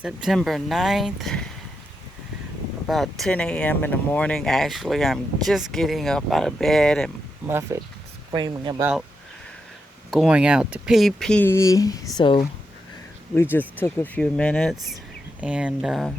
September 9th, about 10 a.m. in the morning. Actually, I'm just getting up out of bed and Muffet screaming about going out to pee pee. So we just took a few minutes and, uh,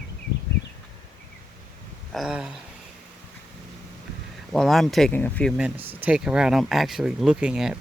well, I'm taking a few minutes to take her out. I'm actually looking at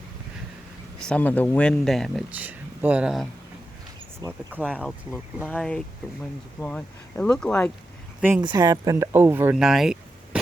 some of the wind damage, but that's what the clouds look like. The wind's blowing. It looked like things happened overnight.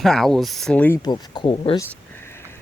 I was asleep, of course.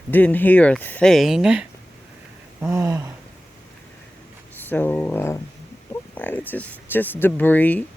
Didn't hear a thing. Oh, so it's just debris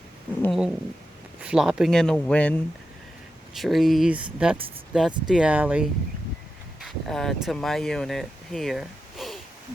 flopping in the wind. Trees. That's the alley to my unit here.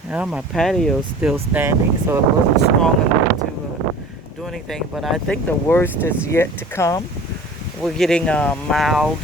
Well, my patio's still standing, so it wasn't strong enough to do anything. But I think the worst is yet to come. We're getting mild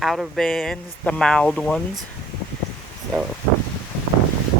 outer bands, the mild ones. So,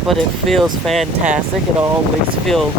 but it feels fantastic. It always feels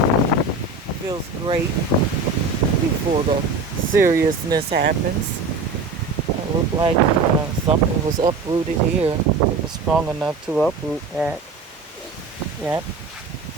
great before the seriousness happens. It looked like something was uprooted here. It was strong enough to uproot that. Yep.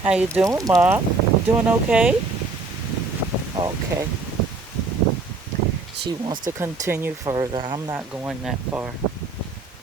How you doing, Mom? You doing okay? Okay. She wants to continue further. I'm not going that far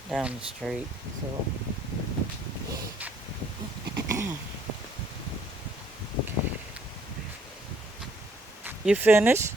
down the street. So you finished?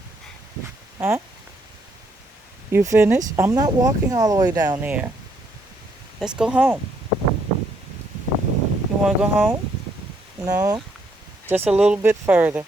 Huh? You finished? I'm not walking all the way down here. Let's go home. You want to go home? No? Just a little bit further.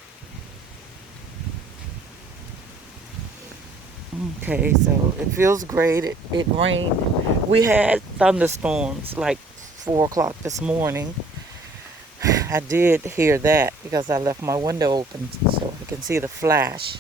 Okay, so it feels great. It rained. We had thunderstorms like 4 o'clock this morning. I did hear that because I left my window open so I can see the flash.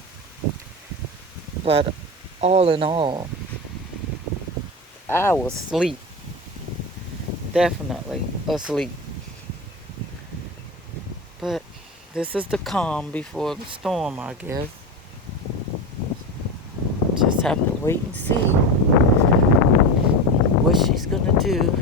But all in all, I was asleep. Definitely asleep. But this is the calm before the storm, I guess. Just have to wait and see what she's gonna do.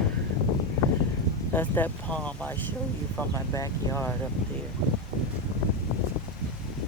That's that palm I showed you from my backyard up there.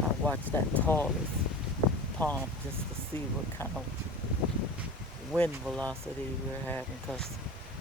I watched that tallest palm just to see what kind of wind velocity we're having, because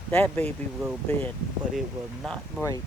that baby will bend, but it will not break.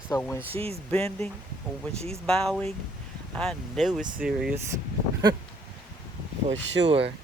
So when she's bending or when she's bowing, I know it's serious. For sure.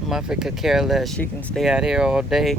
Muffet could care less. She can stay out here all day.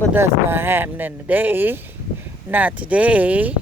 But that's not happening today. Not today.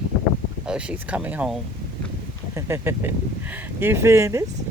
Oh, she's coming home. You finished?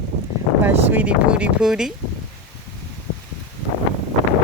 My sweetie pootie pootie.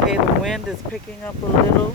Okay, the wind is picking up a little.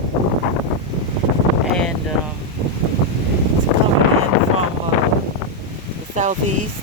And it's coming in from the southeast.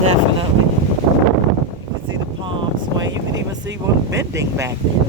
Definitely. You can see the palm swaying. You can even see one bending back there.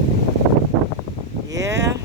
Yeah.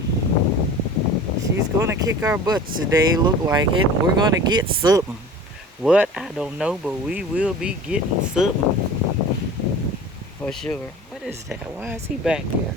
She's going to kick our butts today, look like it. We're going to get something. What? I don't know, but we will be getting something. For sure. What is that? Why is he back there?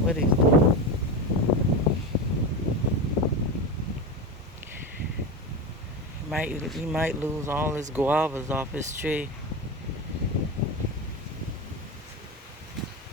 What is that? He might lose all his guavas off his tree.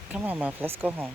Come on, Muff, let's go home.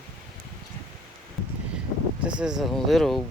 This is a little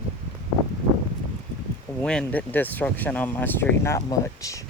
wind destruction on my street, not much.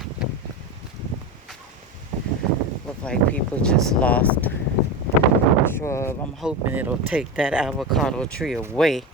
Look like people just lost a shrub. I'm hoping it'll take that avocado tree away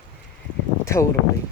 totally.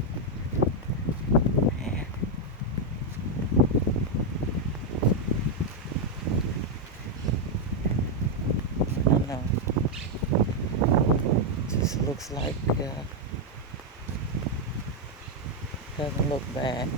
I know. Just looks like Doesn't look bad.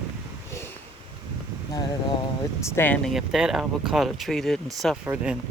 Not at all. It's standing. If that avocado tree didn't suffer, then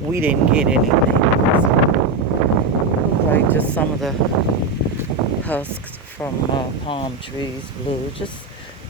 we didn't get anything. So, look like just some of the husks from palm trees blew.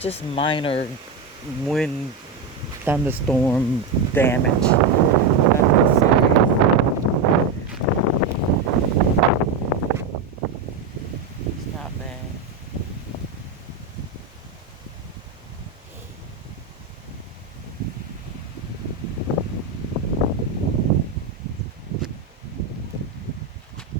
Just minor wind, thunderstorm damage. Nothing serious. It's not bad.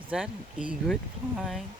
Is that an egret flying?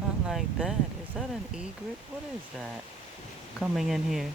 Not like that. Is that an egret? What is that? Coming in here.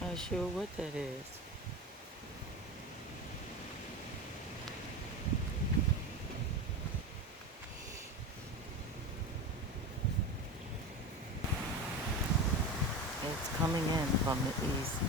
Not sure what that is. It's coming in from the east.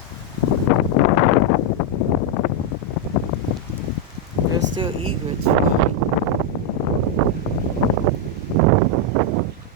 There's still egrets flying.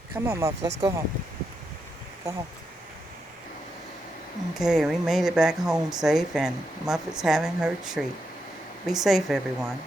Come on, Muff. Let's go home. Go home. Okay, we made it back home safe, and Muffet's having her treat. Be safe, everyone.